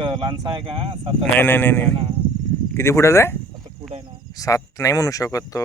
लहानसा आहे का? नाही नाही नाही नाही, किती फुटाचा आहे? 7 फूट आहे ना. 7 नाही म्हणू शकत तो.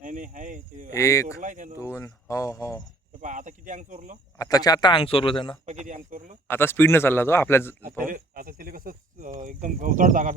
नाही नाही आहे ते, 1 चोरलाय त्यानं. 2 हो हो. आता किती अंग चोरलं? आताच्या आता अंग चोरलं त्यानं. किती अंग चोरलं? आता स्पीडनं चालला तो आपल्या आता त्याला कसं एकदम गवताळ जागा.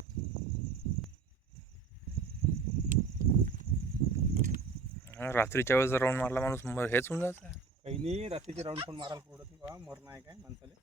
रात्रीच्या वेळेस राऊंड मारला माणूस हेच होऊन जायचं. काही नाही, रात्रीचे राऊंड पण मारायला पडत बा, मरण आहे काय माणसाला.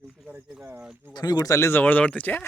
ड्युटी करायचे का? तुम्ही कुठं चालले जवळ त्याच्या?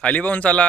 खाली पाहून चाला.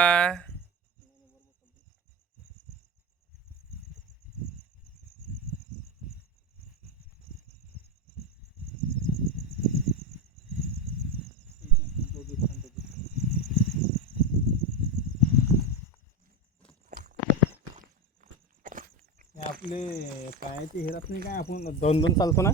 आपले पायाची हेरत नाही काय, आपण 2-2 चालतो ना,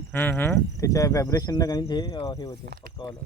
त्याच्या व्हायब्रेशन ना काही हे होते पक्कावाला.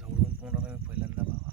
जवळून पूर्ण पहिल्यांदा बाबा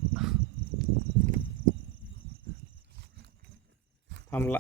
थांबला.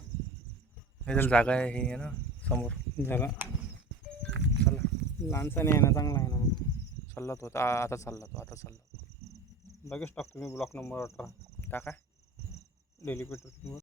हे जागा आहे, हे आहे ना समोर. झाला चला, लहानसा नाही आहे ना, चांगला आहे ना. चालला तो आता चालला तो. लगेच टाकतो मी ब्लॉक नंबर 18 टाका. Daily petrol.